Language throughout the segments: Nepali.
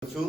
छु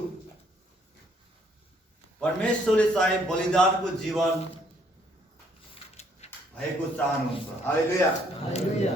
परमेश्वरले चाहिँ बलिदानको जीवन भएको चाहनुहुन्छ। हालेलुया हालेलुया।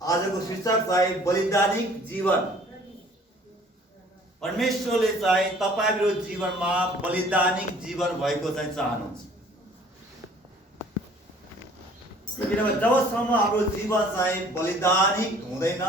आजको शीर्षक चाहिँ बलिदानिक जीवन। परमेश्वरले चाहिँ तपाईको जीवनमा बलिदानिक जीवन भएको चाहिँ चाहनुहुन्छ। किनभने जबसम्म हाम्रो जीवन चाहिँ बलिदानिक हुँदैन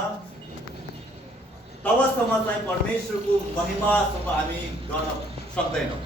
तबसम्म चाहिँ परमेश्वरको महिमासम्म हामी गर्न सक्दैनौँ।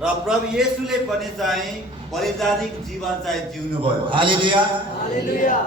र प्रभु येशूले पनि चाहिँ बलिदानिक जीवन चाहिँ जिउनु भयो। हालेलुया हालेलुया।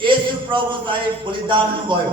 येशू प्रभु चाहिँ बलिदान हुनुभयो।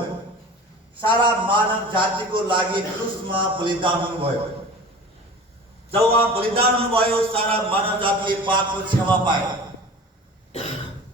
सारा मानव जातिको लागि क्रुसमा बलिदान हुनुभयो। जब उहाँ बलिदान हुनुभयो सारा मानव जातिले पापको क्षमा पाए।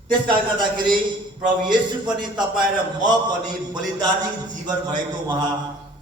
त्यसकारण गर्दाखेरि प्रभु येशू पनि तपाईँ र म पनि बलिदानिक जीवन भएको उहाँ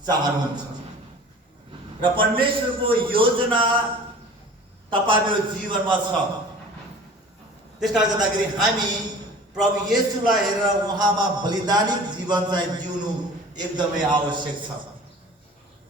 चाहनुहुन्छ। र परमेश्वरको योजना तपाईँ मेरो जीवनमा छ। त्यसकारण गर्दाखेरि हामी प्रभु येशूलाई हेरेर उहाँमा बलिदानिक जीवन चाहिँ जिउनु एकदमै आवश्यक छ।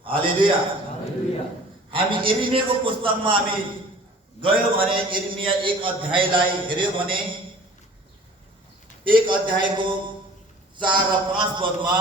हालेलुया हालेलुया। हामी यिर्मियाको पुस्तकमा हामी गयौँ भने यिर्मिया 1 अध्यायलाई हेर्यो भने 1 अध्यायको 4 र 5 पदमा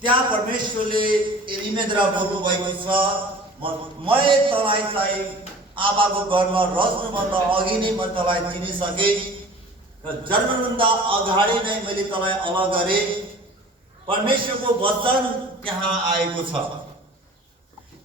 त्यहाँ परमेश्वरले यिर्मियाद्वारा बोल्नु भएको छ, मैले तँलाई चाहिँ आमाको गर्भमा रच्नुभन्दा अघि नै म तँलाई चिनिसकेँ र जन्मनुभन्दा अगाडि नै मैले तँलाई अलग गरेँ। परमेश्वरको वचन त्यहाँ आएको छ।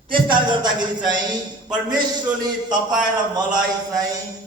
त्यसकारण गर्दाखेरि चाहिँ परमेश्वरले तपाईँ र मलाई चाहिँ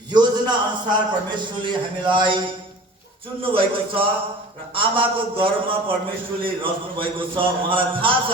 योजना अनुसार परमेश्वरले हामीलाई चुन्नु भएको छ र आमाको गर्भमा परमेश्वरले रच्नु भएको छ, उहाँलाई थाहा छ।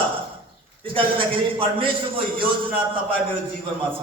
त्यसकारण गर्दाखेरि परमेश्वरको योजना तपाईँ मेरो जीवनमा छ।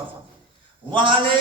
उहाँले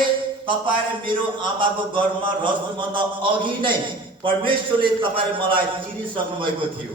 तपाईँ र मेरो आमाको गर्भमा रच्नुभन्दा अघि नै परमेश्वरले तपाईँ र मलाई चिनिसक्नु भएको थियो।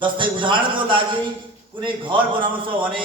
जस्तै उदाहरणको लागि कुनै घर बनाउनु छ भने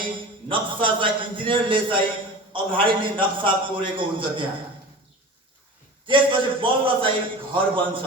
नक्सा चाहिँ इन्जिनियरले चाहिँ अगाडि नै नक्सा कोरेको हुन्छ। त्यहाँ त्यसपछि बल्ल चाहिँ घर बन्छ।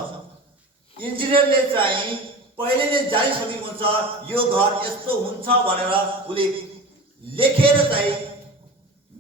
इन्जिनियरले चाहिँ पहिले नै जानिसकेको हुन्छ यो घर यस्तो हुन्छ भनेर उसले लेखेर चाहिँ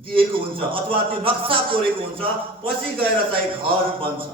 दिएको हुन्छ अथवा त्यो नक्सा कोरेको हुन्छ। पछि गएर चाहिँ घर बन्छ।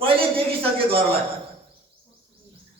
पहिले देखिसक्यो घरलाई।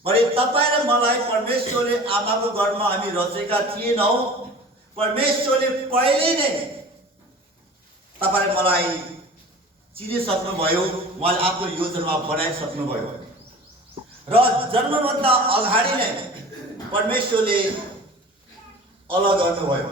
भने तपाईँ र मलाई परमेश्वरले आमाको घरमा हामी रचेका थिएनौँ। परमेश्वरले पहिले नै तपाईँ मलाई चिनिसक्नुभयो। उहाँले आफ्नो योजनामा बनाइसक्नुभयो र जन्मभन्दा अगाडि नै परमेश्वरले अलग गर्नुभयो।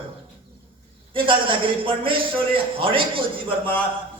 त्यही कारणले गर्दाखेरि परमेश्वरले हरेकको जीवनमा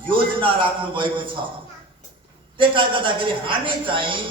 योजना राख्नु भएको छ। त्यही कारणले गर्दाखेरि हामी चाहिँ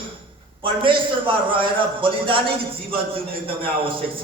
परमेश्वरमा रहेर बलिदानिक जीवन जिउनु एकदमै आवश्यक छ।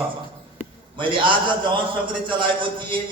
मैले आज जवान सङ्गति चलाएको थिएँ।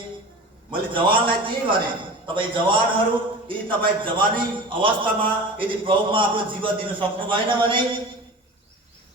मैले जवानलाई त्यही भने, तपाईँ जवानहरू यदि तपाईँ जवानी अवस्थामा यदि प्रभुमा आफ्नो जीवन दिन सक्नु भएन भने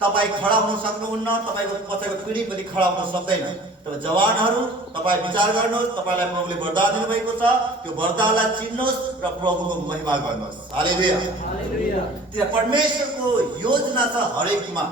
तपाईँ खडा हुन सक्नुहुन्न। तपाईँको पछिको पिँढी पनि खडा हुन सक्दैन। तपाईँ जवानहरू तपाईँ विचार गर्नुहोस्, तपाईँलाई प्रभुले वरदान दिनुभएको छ। त्यो वरदानलाई चिन्नुहोस् र प्रभुको महिमा गर्नुहोस्। हालेलुया हालेलुया। त्यो परमेश्वरको योजना छ हरेकमा।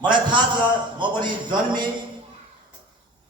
मलाई थाहा छ, म पनि जन्मेँ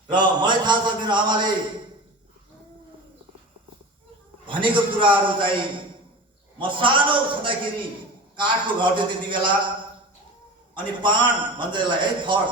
र मलाई थाहा छ मेरो आमाले भनेको कुराहरू चाहिँ म सानो छँदाखेरि काठको घर थियो त्यति बेला। अनि पाण भन्छ यसलाई है, थर,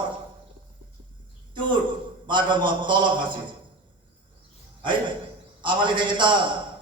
त्यो बाटो म तल खसेँ है। आमाले चाहिँ यता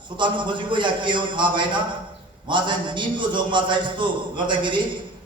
सुताउनु खोजेको या के हो थाहा भएन। म चाहिँ निनको जोगमा चाहिँ यस्तो गर्दाखेरि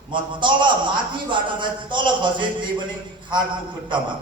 म तल माथिबाट चाहिँ तल खसेँ। त्यही पनि खाटको खुट्टामा।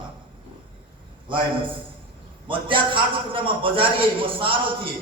ल हेर्नुहोस्, म त्यहाँ खाटको खुट्टामा बजारिएँ। म सानो थिएँ,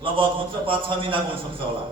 लगभग हुन्छ 5-6 महिनाको हुनसक्छ होला।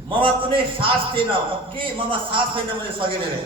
ममा कुनै सास थिएन। के ममा सास छैन मैले सकेन रे,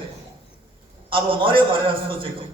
अब मर्यो भनेर सोचेको।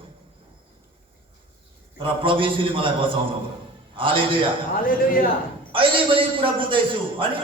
र प्रभु येशूले मलाई बचाउनु भयो। हालेलुया हालेलुया। अहिले मैले कुरा बुझ्दैछु अनि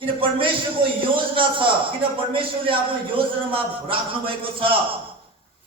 किन परमेश्वरको योजना छ, किन परमेश्वरले आफ्नो योजनामा राख्नु भएको छ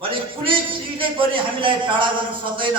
भने कुनै चिजले पनि हामीलाई टाढा गर्न सक्दैन।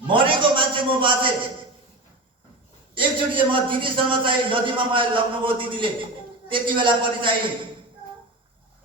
मरेको मान्छे म बाँचे। एकचोटि चाहिँ म दिदीसँग चाहिँ नदीमा मलाई लग्नुभयो दिदीले। त्यति बेला पनि चाहिँ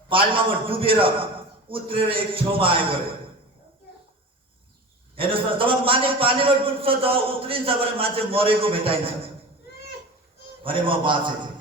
पानीमा म डुबेर उत्रेर एक छेउमा आएको अरे। हेर्नुहोस् न, जब पानीमा डुब्छ, जब उत्रिन्छ भने मान्छे मरेको भेटाइन्छ भने म बाँचे थिएँ।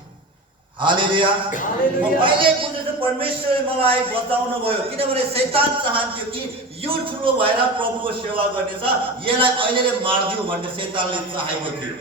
हालेलुया। म कहिले बुझेछु परमेश्वरले मलाई बचाउनु भयो, किनभने शैतान चाहन्थ्यो कि यो ठुलो भएर प्रभुको सेवा गर्नेछ, यसलाई अहिले मारिदियो भन्ने शैतानले चाहेको थियो।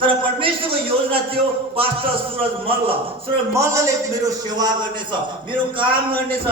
तर परमेश्वरको योजना थियो पास्टर सुरज मल्लले मेरो सेवा गर्नेछ, मेरो काम गर्नेछ।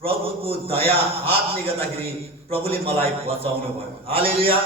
प्रभुको दया हातले गर्दाखेरि प्रभुले मलाई बचाउनु भयो। हालेलुया।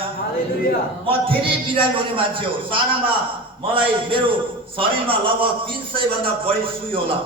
म धेरै बिरामी हुने मान्छे हो। सानामा मलाई मेरो शरीरमा लगभग 300 भन्दा बढी सुई होला,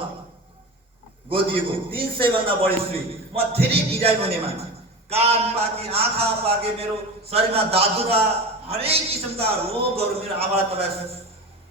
गोदिएको 300 भन्दा बढी सुई। म धेरै बिरामी हुने मान्छे, कान पाके, आँखा पाके, मेरो शरीरमा दादुरा, हरेक किसिमका रोगहरू मेरो आमालाई तपाईँ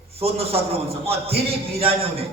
सोध्न सक्नुहुन्छ। म धेरै बिरामी हुने,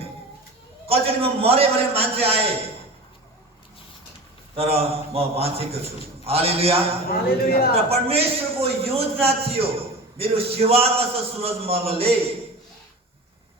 कतिचोटि म मरे भने मान्छे आए, तर म बाँचेको छु। हालेलुया। तर परमेश्वरको योजना थियो मेरो सेवा गर्छ सुरज मल्लले।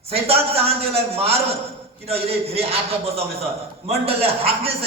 शैतान चाहन्थ्यो यसलाई मारौँ, किन यसले धेरै आत्मा बचाउनेछ, मण्डलले हाँक्नेछ,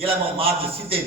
यसलाई म मार्छु, सिधै।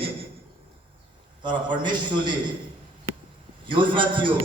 तर परमेश्वरले योजना थियो,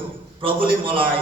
प्रभुले मलाई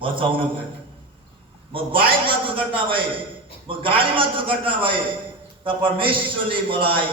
बचाउनु भयो। म बाइकमा दुर्घटना भए, म गाडीमा दुर्घटना भए, तर परमेश्वरले मलाई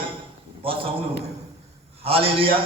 बचाउनु भयो। हालेलुया।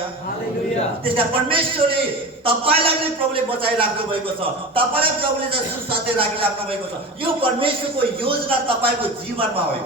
त्यसका परमेश्वरले तपाईलाई पनि प्रभुले बचाइराख्नु भएको छ, तपाईलाई प्रभुले सुसाथै राखिराख्नु भएको छ। यो परमेश्वरको योजना तपाईको जीवनमा हो।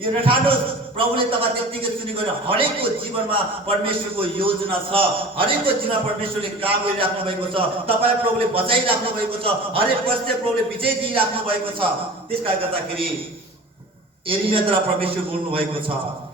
यो नठान्नुहोस् प्रभुले तपाईँ त्यतिकै चुनेको होइन, हरेकको जीवनमा परमेश्वरको योजना छ। हरेकको जीवनमा परमेश्वरले काम गरिराख्नु भएको छ, तपाईँ प्रभुले बचाइराख्नु भएको छ, हरेक परिस्थिति प्रभुले विजय दिइराख्नु भएको छ। त्यसकारण गर्दाखेरि एरिमियाद्वारा परमेश्वर बोल्नु भएको छ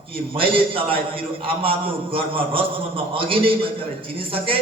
कि मैले तँलाई तेरो आमाको गर्भमा रचनुभन्दा अघि नै मैले तँलाई चिनिसके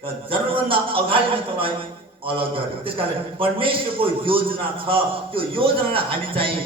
र जन्मभन्दा अगाडि नै तँलाई अलग गरेँ। त्यसकारण परमेश्वरको योजना छ, त्यो योजनालाई हामी चाहिँ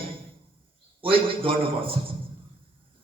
वेट गर्नुपर्छ,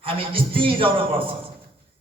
हामी स्थिर रहनुपर्छ,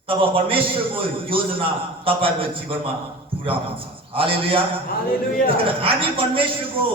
तब परमेश्वरको योजना तपाईको जीवनमा पुरा हुन्छ। हालेलुया। त्यसकारण हामी परमेश्वरको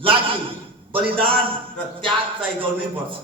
लागि बलिदान र त्याग चाहिँ गर्नै पर्छ।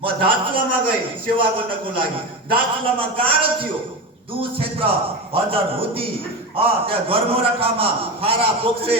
म दार्चुलामा गएँ सेवा गर्नको लागि। दार्चुलामा गाह्रो थियो, दूर क्षेत्र, भन्छन् हुती, त्यहाँ घरमोरा ठाउँमा, फारा पोक्से,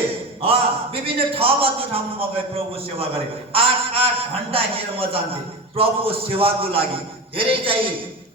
विभिन्न ठाउँमा, त्यो ठाउँमा म गएँ प्रभुको सेवा गरेँ। 8 घण्टा हिँडेर म जान्थेँ प्रभुको सेवाको लागि। धेरै चाहिँ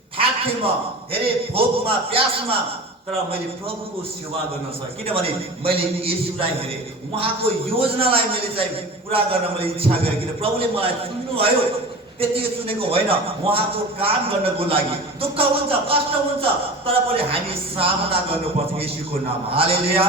थाक्थेँ म, धेरै भोकमा, प्यासमा, तर मैले प्रभुको सेवा गर्न सकेँ, किनभने मैले येशूलाई हेरेँ, उहाँको योजनालाई मैले चाहिँ पुरा गर्न मैले इच्छा गरेँ। किन प्रभुले मलाई चुन्नुभयो, त्यतिकै चुनेको होइन, उहाँको काम गर्नको लागि। दुःख हुन्छ, कष्ट हुन्छ, तर पनि हामी सामना गर्नुपर्छ येशूको नाम। हालेलुया।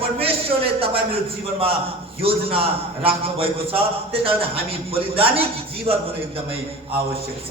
परमेश्वरले तपाईँ मेरो जीवनमा योजना राख्नु भएको छ, त्यसकारण हामी बलिदानिक जीवन हुनु एकदमै आवश्यक छ।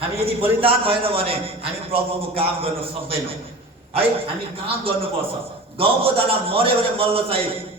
हामी यदि बलिदान भएन भने हामी प्रभुको काम गर्न सक्दैनौँ है। हामी काम गर्नुपर्छ। गाउँको दाना मर्यो भने मल्ल चाहिँ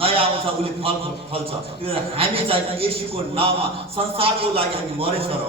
नयाँ आउँछ, उसले फल फल्छ। हामी चाहिँ येशूको नाममा संसारको लागि हामी मरेछ र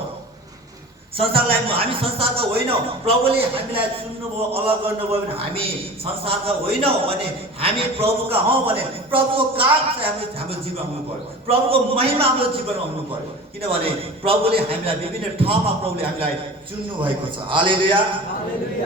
संसारलाई हामी संसारका होइनौँ। प्रभुले हामीलाई चुन्नुभयो, अलग गर्नुभयो भने हामी संसारका होइनौँ भने हामी प्रभुका हौँ भने प्रभुको काम चाहिँ हाम्रो जीवनमा हुनु पर्यो, प्रभुको महिमा हाम्रो जीवनमा हुनु पर्यो। किनभने प्रभुले हामीलाई विभिन्न ठाउँमा प्रभुले हामीलाई चुन्नु भएको छ। हालेलुया।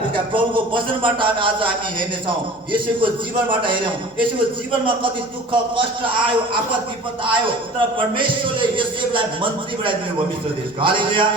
त्यसकारण प्रभुको वचनबाट आज हामी हेर्नेछौँ, येशूको जीवनबाट हेरौँ, येशूको जीवनमा कति दुःख कष्ट आयो, आपद विपद आयो, तर परमेश्वरले योसेफलाई मन्त्री बनाइदिनु भयो मित्र देशको। हालेलुया।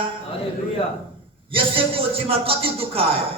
योसेफको जीवनमा कति दुःख आयो।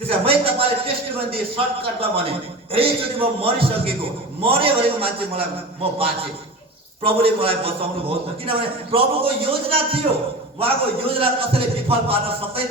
त्यसकारण मैले तपाईँलाई टेस्टिमनी दिएँ, सर्टकटमा भने धेरैचोटि म मरिसकेको, मर्यो भनेको मान्छे मलाई म बाँचे, प्रभुले मलाई बचाउनु भयो नि त। किनभने प्रभुको योजना थियो, उहाँको योजना कसैले विफल पार्न सक्दैन।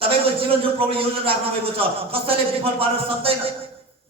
तपाईँको जीवन जो प्रभुले योजना राख्नु भएको छ कसैले विफल पार्न सक्दैन।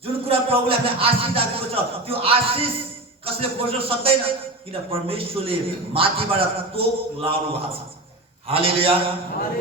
जुन कुरा प्रभुले हामीलाई आशिष राखेको छ त्यो आशिष कसैले खोज्न सक्दैन, किन परमेश्वरले माथिबाट तोक लाउनु भएको छ। हालेलुया।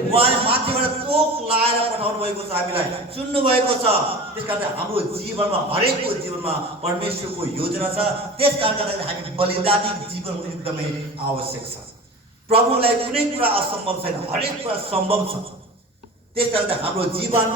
उहाँले माथिबाट तोक लाएर पठाउनु भएको छ, हामीलाई चुन्नु भएको छ। त्यसकारण हाम्रो जीवनमा, हरेकको जीवनमा परमेश्वरको योजना छ। त्यसकारण हामी बलिदानिक जीवन हुनु एकदमै आवश्यक छ। प्रभुलाई कुनै कुरा असम्भव छैन, हरेक कुरा सम्भव छ। त्यसकारण हाम्रो जीवन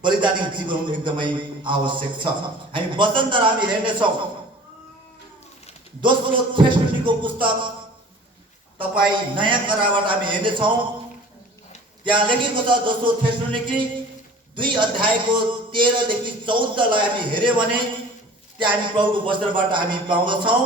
बलिदानिक जीवन हुनु एकदमै आवश्यक छ। हामी वचनद्वारा हामी हेर्नेछौँ दोस्रो थेस्सलोनिको पुस्तक तपाई नयाँ करारबाट हामी हेर्नेछौँ। त्यहाँ लेखेको छ दोस्रो थेसलोनिकी 2 अध्यायको 13 देखि 14 लाई हामी हेर्यो भने त्यहाँ हामी प्रभुको वचनबाट हामी पाउँदछौँ।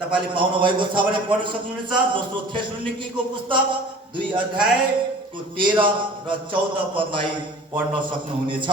तपाईले पाउनु भएको छ भने पढ्न सक्नुहुनेछ। दोस्रो थेसलोनिकीको पुस्तक 2 अध्यायको 13 र 14 पदलाई पढ्न सक्नुहुनेछ।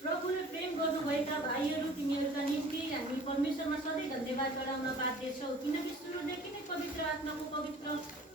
प्रभुले प्रेम गर्नुभएका भाइहरू, तिमीहरूका निम्ति हामी परमेश्वरमा सधैँ धन्यवाद गराउन बाध्य छौँ, किनकि सुरुदेखि नै पवित्र आत्माको पवित्र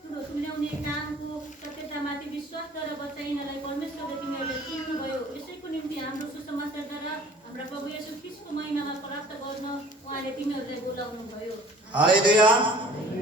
कुरो तुल्याउने कामको सत्यतामाथि विश्वासद्वारा बचाइनलाई परमेश्वरले तिमीहरूले चुन्नुभयो। यसैको निम्ति हाम्रो सुसमाचारद्वारा हाम्रा प्रभु येशू ख्रीष्टको महिमामा प्राप्त गर्न उहाँले तिमीहरूलाई बोलाउनु भयो। हालेलुया।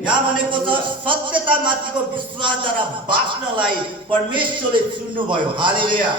यहाँ भनेको छ सत्यतामाथिको विश्वासद्वारा बाँच्नलाई परमेश्वरले चुन्नुभयो। हालेलुया।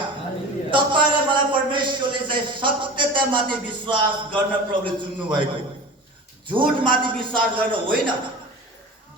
तपाईलाई मलाई परमेश्वरले चाहिँ सत्यतामाथि विश्वास गर्न प्रभुले चुन्नुभएको, झुटमाथि विश्वास गर्न होइन,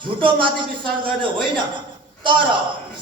झुटोमाथि विश्वास गर्ने होइन, तर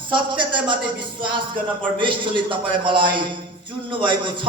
सत्यतामाथि विश्वास गर्न परमेश्वरले तपाईलाई मलाई चुन्नु भएको छ।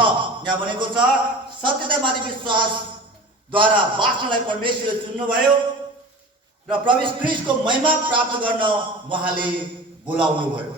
यहाँ भनेको छ सत्यतामाथि विश्वासद्वारा बाँच्नलाई परमेश्वरले चुन्नुभयो र प्रभु ख्रीष्टको महिमा प्राप्त गर्न उहाँले बोलाउनु भयो।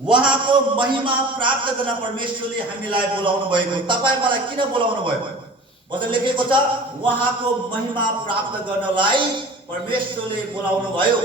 उहाँको महिमा प्राप्त गर्न परमेश्वरले हामीलाई बोलाउनु भएको। तपाईँ मलाई किन बोलाउनु भयो? वचन लेखेको छ उहाँको महिमा प्राप्त गर्नलाई परमेश्वरले बोलाउनु भयो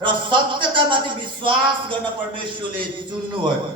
र सत्यतामाथि विश्वास गर्न परमेश्वरले चुन्नु भयो।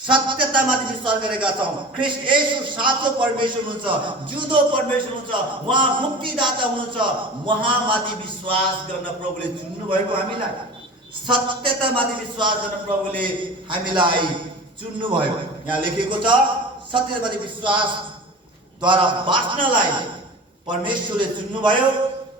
सत्यतामाथि विश्वास गरेका छौँ। ख्रीष्ट येशू साँचो परमेश्वर हुनुहुन्छ, जिउँदो परमेश्वर हुनुहुन्छ, उहाँ मुक्तिदाता हुनुहुन्छ। उहाँमाथि विश्वास गर्न प्रभुले चुन्नु भएको हामीलाई। सत्यतामाथि विश्वास गर्न प्रभुले हामीलाई चुन्नु भयो। यहाँ लेखेको छ सत्यतामाथि विश्वासद्वारा बाँच्नलाई परमेश्वरले चुन्नुभयो।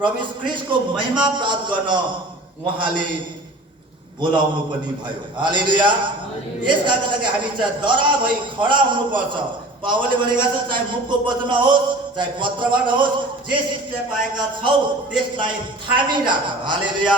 प्रभु ख्रीष्टको महिमा प्राप्त गर्न उहाँले बोलाउनु पनि भयो। हालेलुया। यसका लागि हामी चाहिँ डरा भई खडा हुनुपर्छ। पावलले भनेका छ चाहे मुखको वचनमा होस्, चाहे पत्रबाट होस्, जे शिक्षा पाएका छौ त्यसलाई थामिराख। हालेलुया।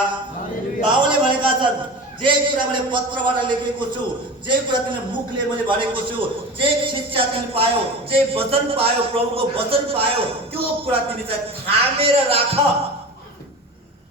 पावलले भनेका छन् जे कुरा मैले पत्रबाट लेखेको छु, जे कुरा तिमीले मुखले मैले भनेको छु, जे शिक्षा तिमीले पायो, जे वचन पायो, प्रभुको वचन पायो, त्यो कुरा तिमी चाहिँ थामेर राख।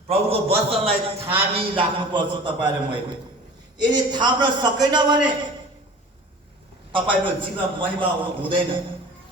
प्रभुको वचनलाई थामी राख्नुपर्छ तपाईले मैले। यदि थाम्न सकेन भने तपाईको जीवनमा महिमा हुँदैन।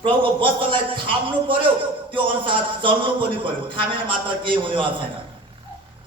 प्रभुको वचनलाई थाम्नु पर्यो, त्यो अनुसार चल्नु पनि पर्यो। थामेर मात्र केही हुनेवाला छैन,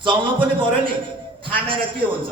चल्नु पनि पर्यो नि। थामेर के हुन्छ?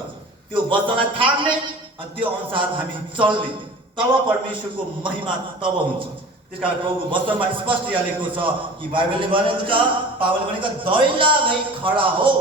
त्यो वचनलाई थाम्ने अनि त्यो अनुसार हामी चल्ने, तब परमेश्वरको महिमा तब हुन्छ। त्यसकारण प्रभुको वचनमा स्पष्ट यहाँ लेखेको छ कि बाइबलले भनेको छ, पावलले भनेको दैला भई खडा हो।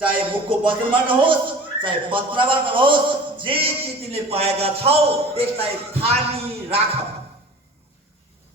चाहे मुखको वचनबाट होस्, चाहे पत्रबाट होस्, जे तिमीले पाएका छौ त्यसलाई थामी राख।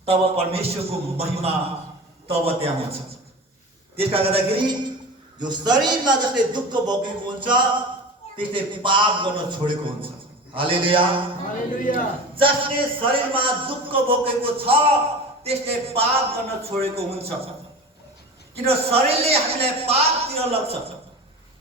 तब परमेश्वरको महिमा तब त्यहाँ हुन्छ। त्यसका गर्दाखेरि जो शरीरमा जसले दुःख भोगेको हुन्छ त्यसले पाप गर्न छोडेको हुन्छ। हालेलुया। जसले शरीरमा दुःख भोगेको छ त्यसले पाप गर्न छोडेको हुन्छ। किन शरीरले हामीलाई पापतिर लग्छ,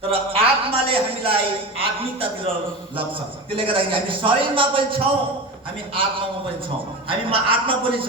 तर आत्माले हामीलाई आत्मिकतातिर लग्छ। त्यसले गर्दाखेरि हामी शरीरमा पनि छौँ, हामी आत्मामा पनि छौँ। हामीमा आत्मा पनि छ,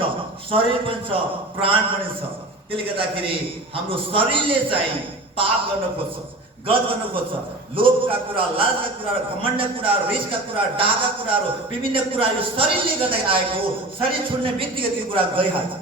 शरीर पनि छ, प्राण पनि छ। त्यसले गर्दाखेरि हाम्रो शरीरले चाहिँ पाप गर्न खोज्छ, गद गर्न खोज्छ। लोभका कुरा, लालचका कुराहरू, घमण्डका कुराहरू, रिसका कुराहरू, डाका कुराहरू, विभिन्न कुराहरू शरीरले गर्दा आएको हो। शरीर छोड्ने बित्तिकै त्यो कुरा गइहाल्छ।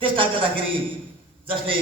त्यसले गर्दाखेरि जसले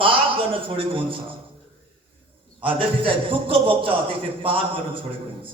पाप गर्न छोडेको हुन्छ, जसले चाहिँ दुःख भोग्छ त्यसले पाप गर्न छोडेको हुन्छ।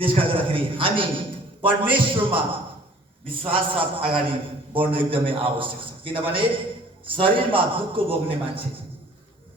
त्यसका गर्दाखेरि हामी परमेश्वरमा विश्वास साथ अगाडि बढ्नु एकदमै आवश्यक छ। किनभने शरीरमा दुःख भोग्ने मान्छे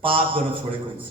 पाप गर्न छोडेको हुन्छ।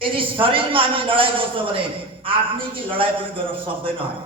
यदि शरीरमा हामी लडाइँ गर्छौँ भने आत्मिक लडाइँ पनि गर्न सक्दैन हामी।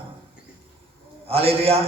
हालेलुया।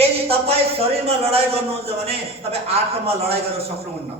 यदि तपाईँ शरीरमा लडाइँ गर्नुहुन्छ भने तपाईँ आत्मामा लडाइँ गर्न सक्नुहुन्न।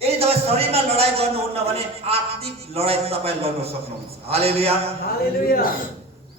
यदि तपाईँ शरीरमा लडाइँ गर्नुहुन्न भने आत्मिक लडाइँ तपाईँ लड्न सक्नुहुन्छ। हालेलुया।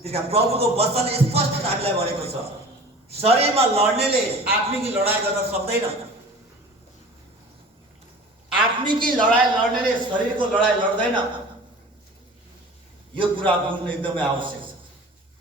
त्यसकारण प्रभुको वचन स्पष्ट हामीलाई भनेको छ, शरीरमा लड्नेले आत्मिक लडाइँ गर्न सक्दैन। आत्मिकी लडाइँ लड्नेले शरीरको लडाइँ लड्दैन। यो कुरा बुझ्नु एकदमै आवश्यक छ।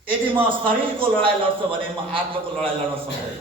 यदि म शरीरको लडाइँ लड्छु भने म आत्माको लडाइँ लड्न सक्दैन।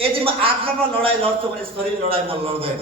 यदि म आत्मामा लडाइँ लड्छु भने शरीर लडाइँ म लड्दैन।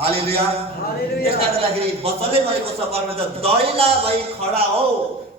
हालेलुया। हालेलुया। त्यसका लागि वचनले भनेको छ परमेश्वर दैला भई खडा हो,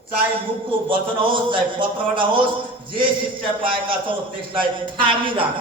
चाहे मुखको वचन होस् चाहे पत्रबाट होस्, जे शिक्षा पाएका छौ त्यसलाई थामी राख।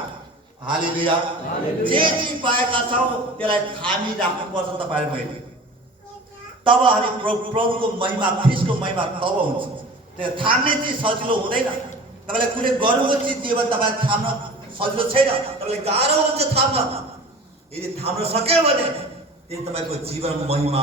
हालेलुया। जे चिज पाएका छौ त्यसलाई थामी राख्नुपर्छ तपाईहरु मैले। तब हामी प्रभुको महिमा, ख्रीष्टको महिमा तब हुन्छ। त्यो थाम्ने चिज सजिलो हुँदैन। तपाईले कुनै गर्नुको चिज दियो भने तपाईलाई थाम्न सजिलो छैन, तपाईले गाह्रो हुन्छ थाम्न। यदि थाम्न सक्यो भने त्यही तपाईको जीवन महिमा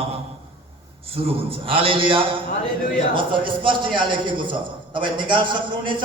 सुरु हुन्छ। हालेलुया। हालेलुया। वचन स्पष्ट यहाँ लेखेको छ, तपाई निकाल सक्नुहुनेछ।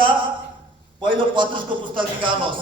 पहिलो पत्रुसको पुस्तक निकाल्नुहोस्।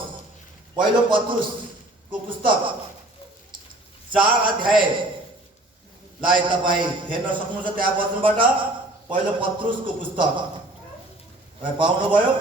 पहिलो पत्रुसको पुस्तक 4 अध्यायलाई तपाई हेर्न सक्नुहुन्छ त्यहाँ वचनबाट। पहिलो पत्रुसको पुस्तक तपाईँ पाउनुभयो।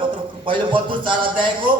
पहिलो पत्रुस 4 अध्यायको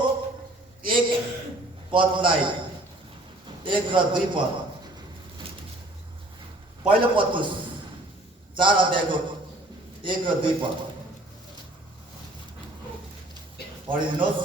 1 पदलाई 1 र 2 पद। पहिलो पत्रुस 4 अध्यायको 1 र 2 पद पढिदिनुहोस्।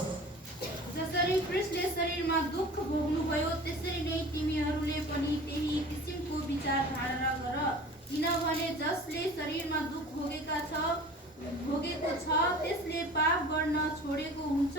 जसरी ख्रीष्टले शरीरमा दुःख भोग्नुभयो त्यसरी नै तिमीहरूले पनि त्यही किसिमको विचारधारा गर। किनभने जसले शरीरमा दुःख भोगेको छ त्यसले पाप गर्न छोडेको हुन्छ।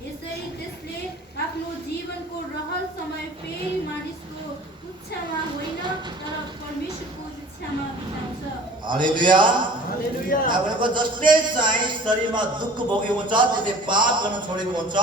यसरी त्यसले आफ्नो जीवनको रहल समय फेरि मानिसको इच्छामा होइन तर परमेश्वरको इच्छामा बिताउँछ। हालेलुया। हालेलुया। अब जसले चाहिँ शरीरमा दुःख भोगेको हुन्छ त्यसले पाप गर्न छोडेको हुन्छ।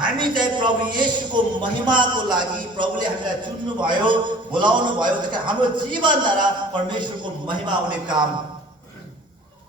हामी चाहिँ प्रभु येशूको महिमाको लागि प्रभुले हामीलाई चुन्नु भयो, बोलाउनु भयो। त्यसले हाम्रो जीवनद्वारा परमेश्वरको महिमा हुने काम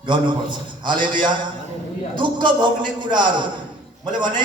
गर्नुपर्छ। हालेलुया। दुःख भोग्ने कुराहरू मैले भने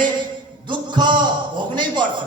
दुःख भोग्नै पर्छ।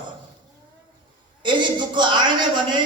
यदि दुःख आएन भने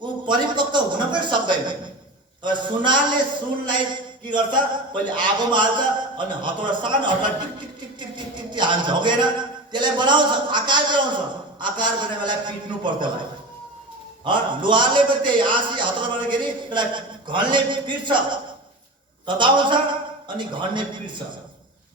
ऊ परिपक्व हुन पनि सक्दैन। तर सुनारले सुनलाई के गर्छ, पहिले आगोमा हाल्छ अनि हतौडा, सानो हतौडा टिक टिक टिक टिक टिक टिक टिक हाल्छ, हो गएन? त्यसलाई बनाउँछ, आकार बनाउँछ। आकार बनाएलाई पिट्नु पर्छ त्यसलाई। लुहारले पनि त्यही आँसी हतौडा बनाउँदाखेरि त्यसलाई घनले पिट्छ, तताउँछ अनि घनले पिट्छ,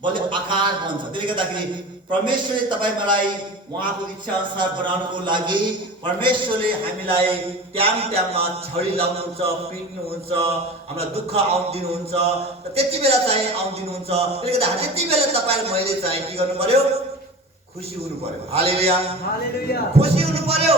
बल्ल आकार बन्छ। त्यसले गर्दाखेरि परमेश्वरले तपाईँ मलाई उहाँको इच्छा अनुसार बनाउनुको लागि परमेश्वरले हामीलाई ट्याममा छडी लाउनुहुन्छ, पिट्नुहुन्छ, हामीलाई दुःख आउन दिनुहुन्छ। त्यति बेला चाहिँ आउन दिनुहुन्छ। त्यसले गर्दा त्यति बेला तपाईँले मैले चाहिँ के गर्नु पर्यो? खुसी हुनु पर्यो। हालेलुया। हालेलुया। खुसी हुनु पर्यो।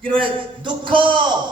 किनभने दुःख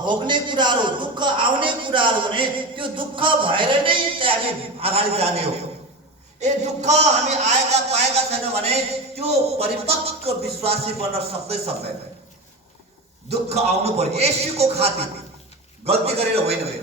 भोग्ने कुराहरू, दुःख आउने कुराहरू भने त्यो दुःख भएर नै हामी अगाडि जाने हो। ए दुःख हामी आएका पाएका छैन भने त्यो परिपक्व विश्वासी बन्न सक्दैन। दुःख आउनु पर्यो येशूको खातिर, गल्ती गरेर होइन भने,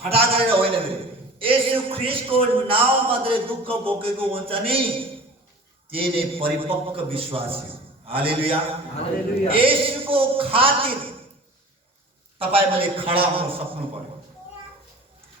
फटा गरेर होइन भने। येशू ख्रीष्टको नाममा दुःख भोगेको हुन्छ नि, त्यही नै परिपक्व विश्वासी हो। हालेलुया। हालेलुया। येशूको खातिर तपाईँ मैले खडा हुन सक्नु पर्यो।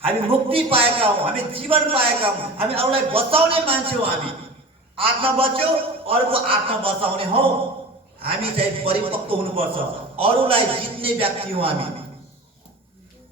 हामी मुक्ति पाएका हौँ, हामी जीवन पाएका हौँ, हामी अरूलाई बचाउने मान्छे हौँ। हामी आत्मा बच्यो, अरूको आत्मा बचाउने हौँ। हामी चाहिँ परिपक्व हुनुपर्छ, अरूलाई जित्ने व्यक्ति हौँ हामी।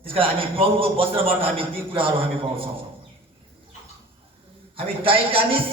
त्यसकारण हामी प्रभुको वचनबाट हामी ती कुराहरू हामी पाउँछौँ। हामी टाइटानिक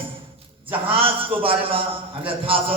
जहाजको बारेमा हामीलाई थाहा छ।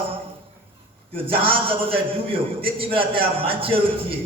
त्यो जहाज जब चाहिँ डुब्यो त्यति बेला त्यहाँ मान्छेहरू थिए।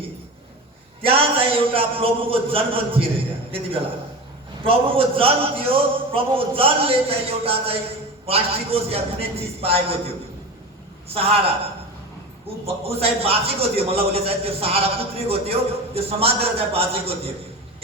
त्यहाँ चाहिँ एउटा प्रभुको जन पनि थिएन। त्यहाँ त्यति बेला प्रभुको जन थियो। प्रभुको जनले चाहिँ एउटा चाहिँ प्लास्टिकको या कुनै चिज पाएको थियो, सहारा। ऊ चाहिँ बाँचेको थियो, मतलब उसले चाहिँ त्यो सहारा उत्रिएको थियो, त्यो समातेर चाहिँ बाँचेको थियो।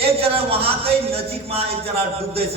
एकजना उहाँकै नजिकमा एकजना डुब्दैछ।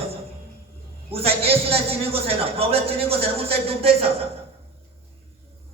ऊ चाहिँ यसलाई चिनेको छैन, प्रभुलाई चिनेको छैन, ऊ चाहिँ डुब्दैछ।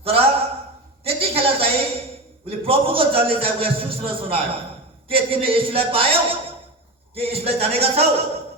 तर त्यतिखेर चाहिँ उसले प्रभुको जनले चाहिँ उसलाई सूचना सुनायो, के तिमीले येशूलाई पायौ? के येशूलाई जानेका छौ?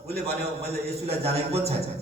उसले भन्यो, मैले येशूलाई जानेको पनि छैन।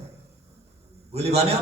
उसले भन्यो,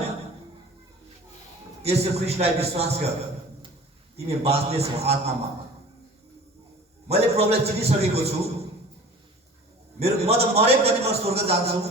येशू ख्रीष्टलाई विश्वास गर, तिमी बाँच्नेछौ आत्मामा। मैले प्रभुलाई चिनिसकेको छु। म त मरे पनि म स्वर्ग जान्छु,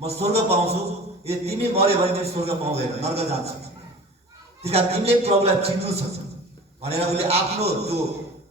म स्वर्ग पाउँछु। यदि तिमी मऱ्यो भने तिमी स्वर्ग पाउँदैन, नर्क जान्छ। त्यस कारण तिमीले प्रभुलाई चिन्नु छ भनेर उसले आफ्नो त्यो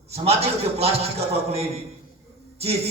समातेको त्यो प्लास्टिक अथवा कुनै चिज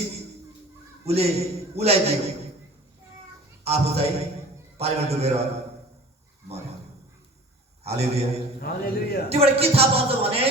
उसलाई दियो। आफू चाहिँ पानीमा डुबेर मर्यो। हालेलुया। हालेलुया। त्योबाट के थाहा पाउँछ भने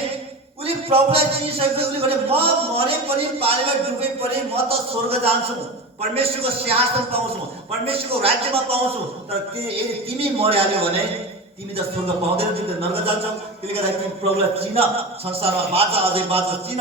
ऊ उसले प्रभुलाई चिनिसकेपछि उसले भने म मरे पनि पानीमा डुबे पनि म त स्वर्ग जान्छु, परमेश्वरको सिंहासन पाउँछु, परमेश्वरको राज्यमा पाउँछु। तर यदि तिमी मरिहाल्यौ भने तिमी त स्वर्ग पाउँदैन, तिमी त नर्क जान्छौ। त्यसले गर्दा तिमी प्रभुलाई चिन, संसारमा बाँच, अझै बाँच चिन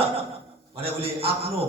भने उसले आफ्नो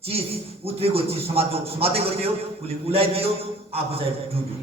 चिज उत्रेको चिज समातेको थियो, उसले उलाइदियो, आफू चाहिँ डुब्यो।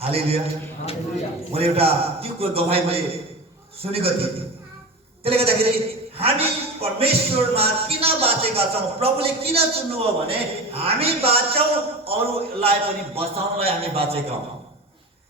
हालेलुया। मैले एउटा त्यो गवाही मैले सुनेको थिएँ। त्यसले गर्दाखेरि हामी परमेश्वरमा किन बाँचेका छौँ, प्रभुले किन चुन्नुभयो भने हामी बाँच्छौँ, अरूलाई पनि बचाउनलाई हामी बाँचेका हौँ।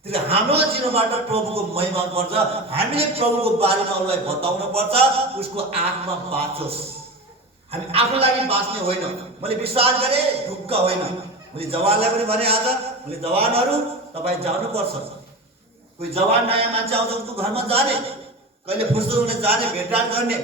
त्यसले हाम्रो जीवनबाट प्रभुको महिमा पर्छ, हामीले प्रभुको बारेमा अरूलाई बताउनु पर्छ, उसको आत्मा बाँचोस्। हामी आफ्नो लागि बाँच्ने होइन। मैले विश्वास गरेँ, ढुक्क होइन। मैले जवानलाई पनि भने आज मैले जवानहरू तपाईँ जानुपर्छ। कोही जवान नयाँ मान्छे आउँछ उसको घरमा जाने, कहिले फुर्सद हुने जाने, भेटघाट गर्ने,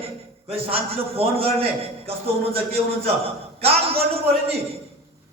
कहिले शान्तिले फोन गर्ने, कस्तो हुनुहुन्छ के हुनुहुन्छ, काम गर्नु पर्यो नि,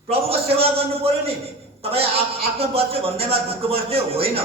प्रभुको सेवा गर्नु पर्यो नि। तपाईँ आफ्नो बच्चो भन्दैमा ढुक्क बस्ने होइन।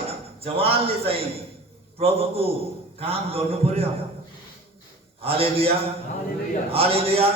जवानले चाहिँ प्रभुको काम गर्नु पर्यो। हालेलुया, हालेलुया।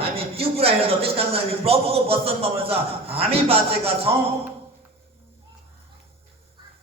हामी त्यो कुरा हेर्छौँ। त्यस कारण हामी प्रभुको वचनमा भन्छ हामी बाँचेका छौँ।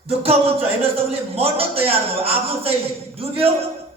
दुःख हुन्छ, हेर्नुहोस् त, उसले मर्न तयार भयो, आफू चाहिँ डुब्यो,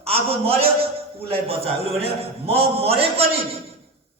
आफू मर्यो, उसलाई बचायो। उसले भन्यो म मरे पनि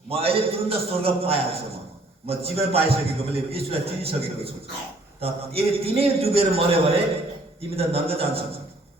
म अहिले तुरुन्त स्वर्ग पाएको छु, म जीवन पाइसकेको, मैले यसलाई चिनिसकेको छु। तर यदि तिमी डुबेर मर्यो भने तिमी त नर्क जान्छौ,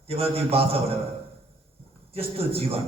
त्यही भएर तिमी बाँच भनेर। त्यस्तो जीवन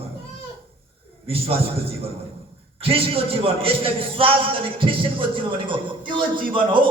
विश्वासीको जीवन भनेको, ख्रिस्टको जीवन, यसलाई विश्वास गर्ने क्रिस्चियनको जीवन भनेको त्यो जीवन हो।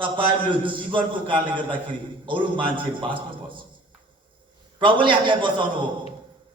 तपाईहरुको जीवनको कारणले गर्दाखेरि अरू मान्छे बाँच्नुपर्छ। प्रभुले हामीलाई बचाउनु हो।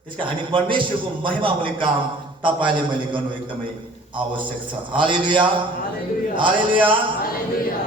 त्यसकारण हामी परमेश्वरको महिमा हुने काम तपाईले मैले गर्नु एकदमै आवश्यक छ। हालेलुया, हालेलुया।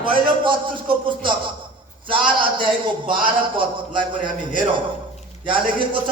पहिलो पत्रुसको पुस्तक 4 अध्यायको 12 पदलाई पनि हामी हेरौँ। त्यहाँ लेखेको छ,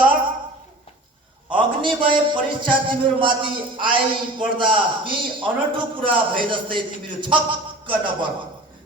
अग्निमय परीक्षा तिमीहरूमाथि आइपर्दा कि अनौठो कुरा भए जस्तै तिमीहरू छक्क नपर,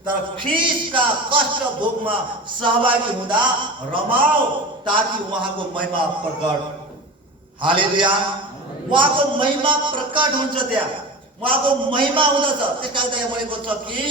तर ख्रीष्टका कष्ट भोगमा सहभागी हुँदा रमाओ, ताकि उहाँको महिमा प्रकट। हालेलुया। उहाँको महिमा प्रकट हुन्छ, त्यहाँ उहाँको महिमा हुँदछ। त्यसकारण त्यहाँ भनेको छ कि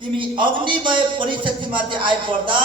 तिमी अग्निमय परीक्षा तिमीमाथि आइपर्दा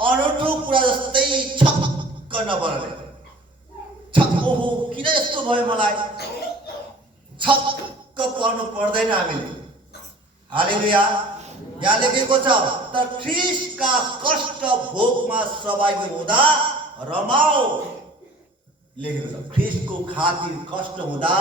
अनौठो कुरा जस्तै छक्क नपर। ओहो किन यस्तो भयो, मलाई छक्क पर्नु पर्दैन हामीले। हालेलुया। यहाँ लेखेको छ, तर ख्रीष्टका कष्ट भोगमा सहभागी हुँदा रमाओ लेखेको छ। ख्रीष्टको खातिर कष्ट हुँदा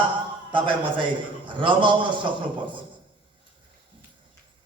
तपाईमा चाहिँ रमाउन सक्नुपर्छ।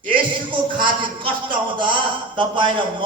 यसको खातिर कष्ट आउँदा तपाईँ र म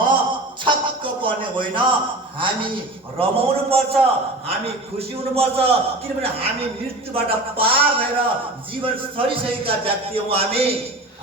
छक्क पर्ने होइन, हामी रमाउनु पर्छ, हामी खुसी हुनुपर्छ। किनभने हामी मृत्युबाट पार भएर जीवन छरिसकेका व्यक्ति हौँ हामी।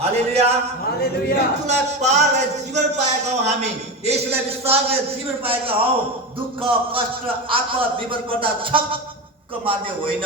हालेलुया, हालेलुया। मृत्युलाई पार भएर जीवन पाएका हौँ हामी। यसलाई विश्वास गरेर जीवन पाएका हौँ। दुःख कष्ट आपद विपद पर्दा छक्क मान्ने होइन,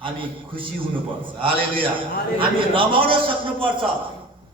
हामी खुसी हुनुपर्छ। हालेलुया, हामी रमाउन सक्नुपर्छ।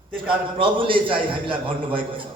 त्यसकारण प्रभुले चाहिँ हामीलाई भन्नुभएको छ,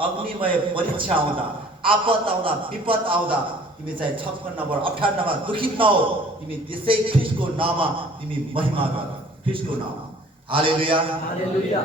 अग्निमय परीक्षा आउँदा, आपद आउँदा, विपद आउँदा तिमी चाहिँ छक्क नपर, अप्ठ्यारो नभए, दुखित नहो। तिमी त्यसै ख्रीष्टको नाममा तिमी महिमा गर, ख्रीष्टको नाममा। हालेलुया, हालेलुया।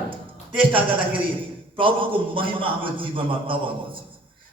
त्यसले गर्दाखेरि प्रभुको महिमा हाम्रो जीवनमा तब हुन्छ।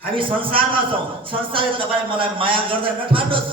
हामी संसारमा छौँ, संसारले तपाईँ मलाई माया गर्दैन नठान्नुहोस्।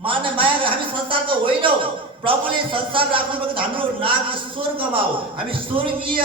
माने माया, हामी संसारको होइनौँ। प्रभुले संसार राख्नुभएको हाम्रो नाम स्वर्गमा हो। हामी स्वर्गीय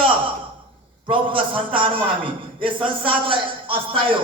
प्रभुका सन्तान हो। हामी यस संसारलाई अस्थायी हो,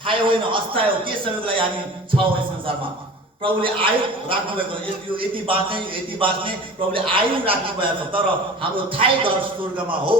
थाहै होइन, अस्थायी हो। के समयको लागि हामी छौँ यस संसारमा। प्रभुले आयु राख्नुभएको, यो यति बाँच्ने यति बाँच्ने प्रभुले आयु राख्नुभएको छ। तर हाम्रो थाहै घर स्वर्गमा हो।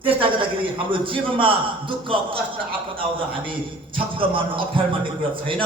त्यसले गर्दाखेरि हाम्रो जीवनमा दुःख कष्ट आपद आउँदा हामी छक्क मान्नु, अप्ठ्यारो मान्ने कुरा छैन।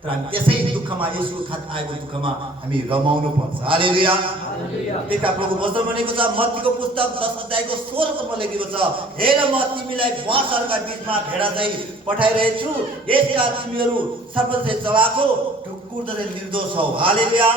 तर हामी त्यसै दुःखमा, यसको खातिर आएको दुःखमा हामी रमाउनु पर्छ। हालेलुया, हालेलुया। त्यसका प्रभुको वचन भनेको छ, मत्तीको पुस्तक 10 अध्यायको 16 पदमा लेखेको छ, हेर म तिमीलाई बाँसहरूका बीचमा भेडा चाहिँ पठाइरहेछु, यसका तिमीहरू सर्प जस्तै चलाक हो, ढुकुर जस्तै निर्दोष हौ। हालेलुया।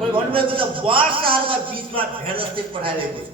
भन्नुभएको छ, बाँसहरूका बीचमा भेडा जस्तै पठाइरहेको छु।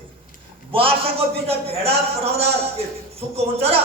बाँसको बीचमा भेडा पठाउँदा सुक्क हुन्छ र?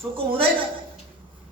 सुक्क हुँदैन।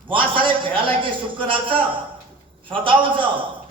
बाँसले भेडालाई के सुक्क राख्छ? सताउँछ,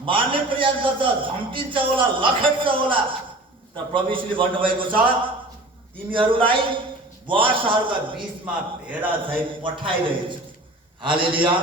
मार्ने प्रयास गर्छ, झम्टिन्छ होला, लखेट्छ होला। तर प्रभु यीशुले भन्नुभएको छ, तिमीहरूलाई बुवासहरूका बीचमा भेडा झै पठाइरहेछु। हालेलुया।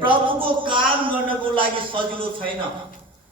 प्रभुको काम गर्नको लागि सजिलो छैन।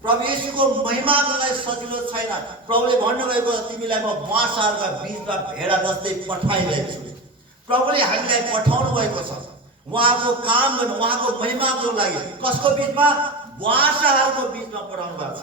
प्रभु यीशुको महिमाको लागि सजिलो छैन। प्रभुले भन्नुभएको छ, तिमीलाई म बुवासहरूका बीचमा भेडा जस्तै पठाइरहेको छु। प्रभुले हामीलाई पठाउनु भएको छ उहाँको काम गर्नु, उहाँको महिमाको लागि। कसको बीचमा? बुवासहरूको बीचमा पठाउनु भएको छ।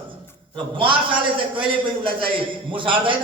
र बुवासले चाहिँ कहिले पनि उसलाई चाहिँ मुसार्दैन,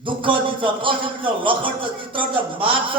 दुःख दिन्छ, कष्ट दिन्छ, लखट्छ, चितर्छ, मार्छ।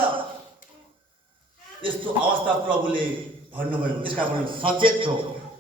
यस्तो अवस्था प्रभुले भन्नुभयो। त्यसका कारण सचेत हो,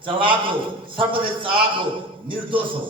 चलाक हो, सर्वदै चालाक हो, निर्दोष हो।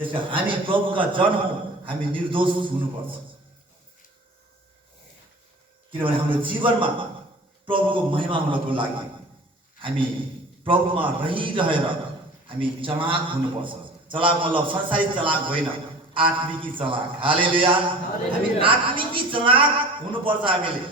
त्यसकारण हामी प्रभुका जन हौँ, हामी निर्दोष हुनुपर्छ। किनभने हाम्रो जीवनमा प्रभुको महिमा हुनको लागि हामी प्रभुमा रहिरहेर हामी चलाक हुनुपर्छ। चलाक मतलब संसारी चलाक होइन, आत्मिकी चलाक। हालेलुया। हामी आत्मिकी चलाक हुनुपर्छ। हामीले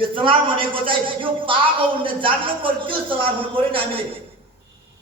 यो चलाक भनेको चाहिँ यो पाप हो भन्ने जान्नु पर्यो। त्यो चलाक हुनु पर्यो नि। हामीले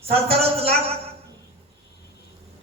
संसारको चलाक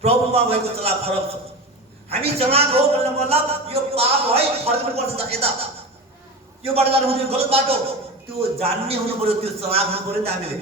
प्रभुमा भएको चलाक फरक छ। हामी चलाक हो भन्ने मतलब यो पाप है, फर्किनुपर्छ यता, यो बाटो जानु हुँदैन, गलत बाटो, त्यो जान्ने हुनु पर्यो, त्यो चलाक हुनु पर्यो नि हामीले।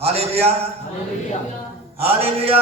हालेलुया। हालेलुया।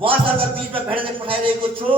बुवासहरूका बीचमा भेडा चाहिँ पठाइरहेको छु।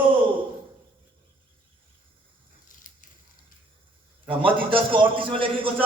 र मत्ती 10:38 मा लेखिएको छ,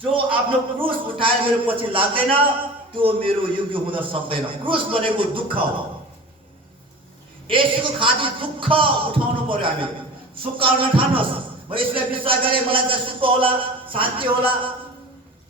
जो आफ्नो क्रुस उठाएर मेरो पछि लाग्दैन त्यो मेरो योग्य हुन सक्दैन। क्रुस भनेको दुःख हो। यसको खातिर दुःख उठाउनु पर्यो हामीले। सुख गर्न ठान्नुहोस्, म यसलाई विश्वास गरेँ, मलाई चाहिँ सुख होला, शान्ति होला।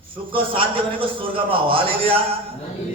सुख शान्ति भनेको स्वर्गमा हो। हालेलुया।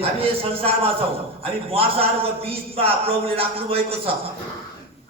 हामी यस संसारमा छौँ, हामी बुवासहरूको बीचमा प्रभुले राख्नु भएको छ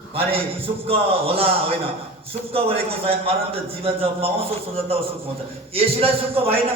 भने सुख होला होइन। सुख भनेको चाहिँ अनन्त जीवन जब पाउँछौ स्वतन्त्र सुख हुन्छ। यसुलाई सुख भएन,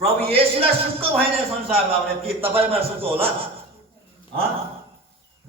प्रभु यसुलाई सुख भएन संसारमा भने के तपाईँमा सुख होला?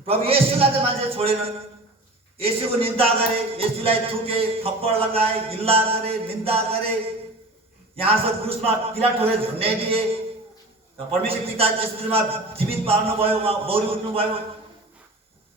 प्रभु यसुलाई त मान्छे छोडेन। यसुको निन्दा गरे, यसुलाई थुके, थप्पड लगाए, गिल्ला गरे, निन्दा गरे, यहाँ से क्रुसमा किरा ठोकेर झुन्ड्याइदिए। र परमेश्वर पिता यसुमा जीवित पार्नु भयो, बौरी उठ्नु भयो।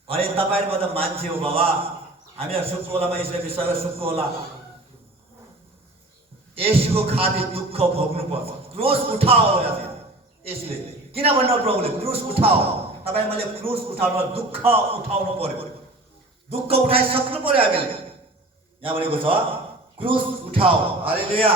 अरे तपाईहरु त मान्छे हो बाबा, हामीलाई सुख होला, म यसलाई विश्वास गरेर सुख होला। यसुको खातिर दुःख भोग्नु पर्छ, क्रुस उठाओ यार। यसले किन भन्नु प्रभुले क्रुस उठाओ? तपाईँ मैले क्रुस उठाउनु, दुःख उठाउनु पर्यो, दुःख उठाइसक्नु पर्यो हामीले। यहाँ भनेको छ क्रुस उठाओ। हालेलुया।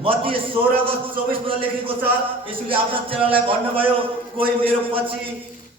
मत्ती 16:24 मा लेखेको छ, यसुले आफ्नो चेलालाई भन्नुभयो, कोही मेरो पछि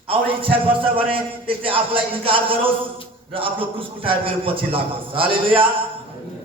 आउने इच्छा गर्छ भने त्यसले आफूलाई इन्कार गरोस् र आफ्नो क्रुस उठाएर मेरो पछि लागोस्। हालेलुया।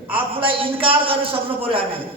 आफूलाई इन्कार गर्न सक्नु पर्यो हामीले।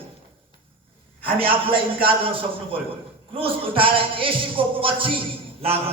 हामी आफूलाई इन्कार गर्न सक्नु पर्यो। क्रुस उठाएर यसुको पछि लाग्नु,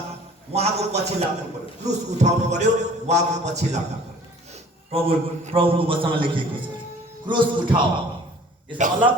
उहाँको पछि लाग्नु पर्यो। क्रुस उठाउनु पर्यो, उहाँको पछि लाग्नु पर्यो। प्रभुको वचनमा लेखिएको छ क्रुस उठाओ। यसको मतलब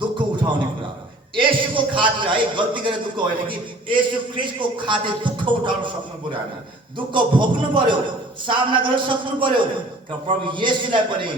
दुःख उठाउने कुरा हो। यसुको खातिर है, गल्ती गरेर दुःख होइन कि यसु ख्रीष्टको खातिर दुःख उठाउन सक्नु पर्यो। हामी दुःख भोग्नु पर्यो, सामना गर्न सक्नु पर्यो। प्रभु येशूलाई पनि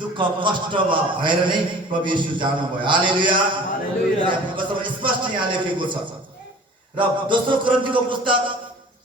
दुःख कष्ट भएर नै प्रभु येशू जानुभयो। हालेलुया। हालेलुया। स्पष्ट यहाँ लेखेको छ। र दोस्रो कोरिन्थीको पुस्तक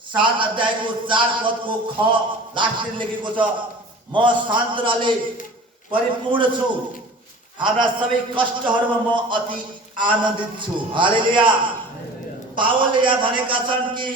7 अध्यायको 4 पदको ख लास्टमा लेखेको छ, म सान्त्वनाले परिपूर्ण छु, हाम्रा सबै कष्टहरूमा म अति आनन्दित छु। हालेलुया। पावलले यहाँ भनेका छन् कि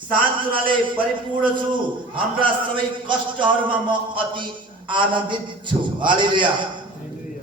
सान्त्वनाले परिपूर्ण छु, हाम्रा सबै कष्टहरूमा म अति आनन्दित छु। हालेलुया।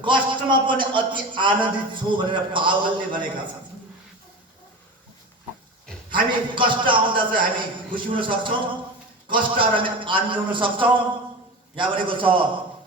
कष्टमा पनि अति आनन्दित छु भनेर पावलले भनेका छन्। हामी कष्ट आउँदा चाहिँ हामी खुसी हुन सक्छौँ, कष्टहरू हामी आनन्दित हुन सक्छौँ। यहाँ भनेको छ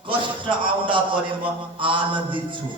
कष्ट आउँदा पनि म आनन्दित छु।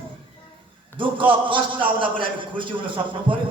दुःख कष्ट आउँदा पनि हामी खुसी हुन सक्नु पर्यो।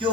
त्यो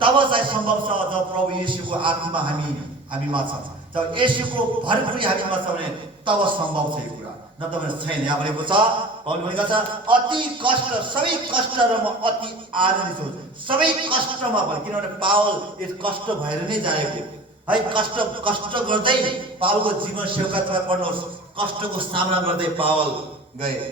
तब चाहिँ सम्भव छ जब प्रभु येशूको आत्मा हामीमा छ, जब येशूको भरपुरी हामीमा छ भने तब सम्भव छ यो कुरा, नत्र भने छैन। यहाँ भनेको छ, पावलले भनेको छ अति कष्ट, सबै कष्टहरूमा अति आनन्दित छु। सबै कष्टमा पनि, किनभने पावल यस कष्ट भएर नै जाएको है। कष्ट गर्दै पावलको जीवन सेवका तपाईँ पढ्नुहोस्, कष्टको सामना गर्दै पावल गए,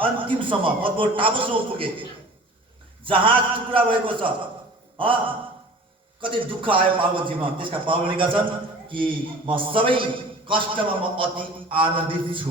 अन्तिमसम्म पतमोस टापुसम्म पुगे। जहाज टुक्रा भएको छ। कति दुःख आयो पावलको जीवनमा। त्यसका पावल भनेका छन् कि म सबै कष्टमा म अति आनन्दित छु,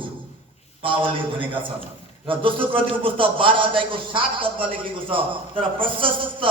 पावलले भनेका छन्। र दोस्रो कोरिन्थीको पुस्तक 12 अध्यायको 7 पदमा लेखेको छ, तर प्रशस्त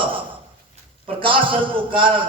प्रकाशहरूको कारण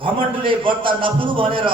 घमण्डले बढ्ता नपुग्नु भनेर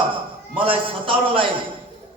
मलाई सताउनलाई,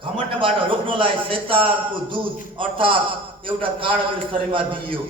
घमण्डबाट रोक्नलाई शैतानको दूत अर्थात् एउटा काँडा मेरो शरीरमा दिइयो।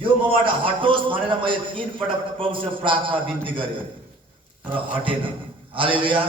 यो मबाट हटोस् भनेर मैले 3 पटक प्रभुसँग प्रार्थना बिन्ती गरेँ, तर हटेन। हालेलुया।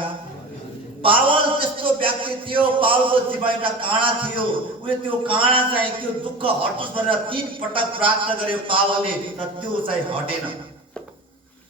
पावल त्यस्तो व्यक्ति थियो। पावलको जीवनमा एउटा काँडा थियो। उसले त्यो काँडा चाहिँ त्यो दुःख हटोस् भनेर 3 पटक प्रार्थना गर्यो पावलले, तर त्यो चाहिँ हटेन।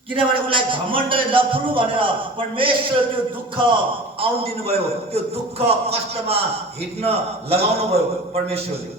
किनभने उसलाई घमण्डले नफुल्नु भनेर परमेश्वरले त्यो दुःख आउन दिनुभयो। त्यो दुःख कष्टमा हिँड्न लगाउनु भयो परमेश्वरले।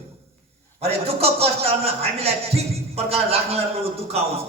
भने दुःख कष्ट हामीलाई ठिक प्रकार राख्नलाई प्रभु दुःख आउँछ।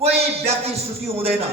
कोही व्यक्ति सुखी हुँदैन,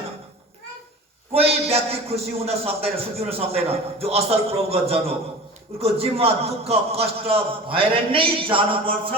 कोही व्यक्ति खुसी हुन सक्दैन, सुखी हुन सक्दैन जो असल प्रभुको जन हो। उसको जीवनमा दुःख कष्ट भएर नै जानुपर्छ।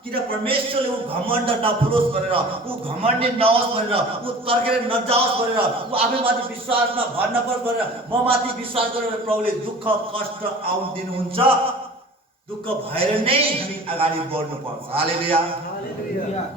किन परमेश्वरले ऊ घमण्ड नफुलोस् भनेर, ऊ घमण्डी नहोस् भनेर, ऊ तर्केर नजाओस् भनेर, ऊ आफैमाथि विश्वासमा भर नपरोस् भनेर म माथि विश्वास गरेर प्रभुले दुःख कष्ट आउन दिनुहुन्छ। दुःख भएर नै हामी अगाडि बढ्नुपर्छ। हालेलुया।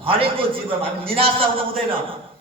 हरेकको जीवनमा हामी निराशा हुनु हुँदैन।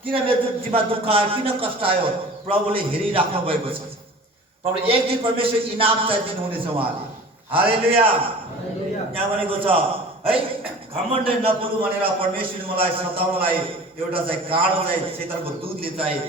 किन मेरो जीवनमा दुःख आयो, किन कष्ट आयो, प्रभुले हेरिराख्नु भएको छ। प्रभुले एक दिन परमेश्वर इनाम चाहिँ दिनुहुनेछ उहाँले। हालेलुया। यहाँ भनेको छ है, घमण्ड नपुग्नु भनेर परमेश्वरले मलाई सताउनलाई एउटा चाहिँ काँडो चाहिँ शैतानको दूतले चाहिँ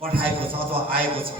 पठाएको छ अथवा आएको छ।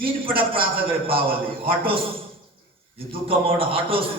3 पटक प्रार्थना गरे पावलले, हटोस् यो दुःख मबाट, हटोस्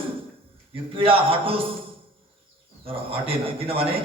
यो पीडा हटोस्, तर हटेन। किनभने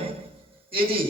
यदि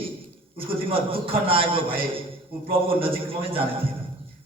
उसको दिनमा दुःख नआएको भए ऊ प्रभुको नजिकमा पनि जाने थिएन।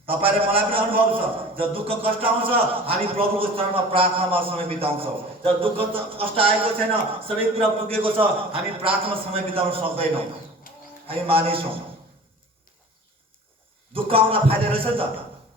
तपाईँ र मलाई पनि अनुभव छ, जब दुःख कष्ट आउँछ हामी प्रभुको चरणमा प्रार्थनामा समय बिताउँछौँ। जब दुःख कष्ट आएको छैन, सबै कुरा पुगेको छ, हामी प्रार्थनामा समय बिताउन सक्दैनौँ। हामी मानिस हौँ। दुःख आउँदा फाइदा रहेछ नि त।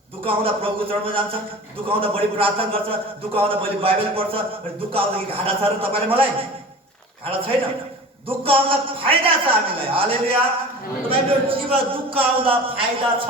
दुःख आउँदा प्रभुको चरणमा जान्छ, दुःख आउँदा बढी प्रार्थना गर्छ, दुःख आउँदा बढी बाइबल पढ्छ। दुःख आउँदाखेरि घाटा छ र तपाईँले मलाई घाटा छैन। दुःख आउँदा फाइदा छ हामीलाई। हालेलुया। तपाईँको जीवनमा दुःख आउँदा फाइदा छ,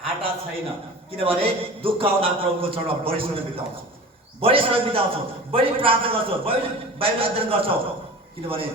घाटा छैन। किनभने दुःख आउँदा प्रभुको चरणमा बढी समय बिताउँछौँ, बढी प्रार्थना गर्छौँ, बढी बाइबल अध्ययन गर्छौँ। किनभने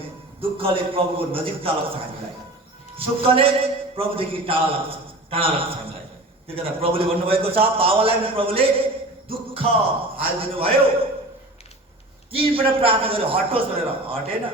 दुःखले प्रभुको नजिकता लाग्छ हामीलाई, सुखले प्रभुदेखि टाढा लाग्छ हामीलाई। त्यही कारण प्रभुले भन्नुभएको छ, पावललाई पनि प्रभुले दुःख हालिदिनु भयो। 3 पटक प्रार्थना गर्यो हटोस् भनेर, हटेन।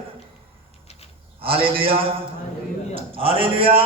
हालेलुया। हालेलुया।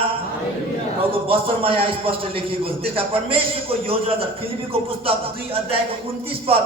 प्रभुको वचनमा यहाँ स्पष्ट लेखिएको छ। त्यसका परमेश्वरको योजना छ। फिलिपीको पुस्तक 2 अध्यायको 29 पद,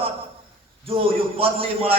जो यो पदले मलाई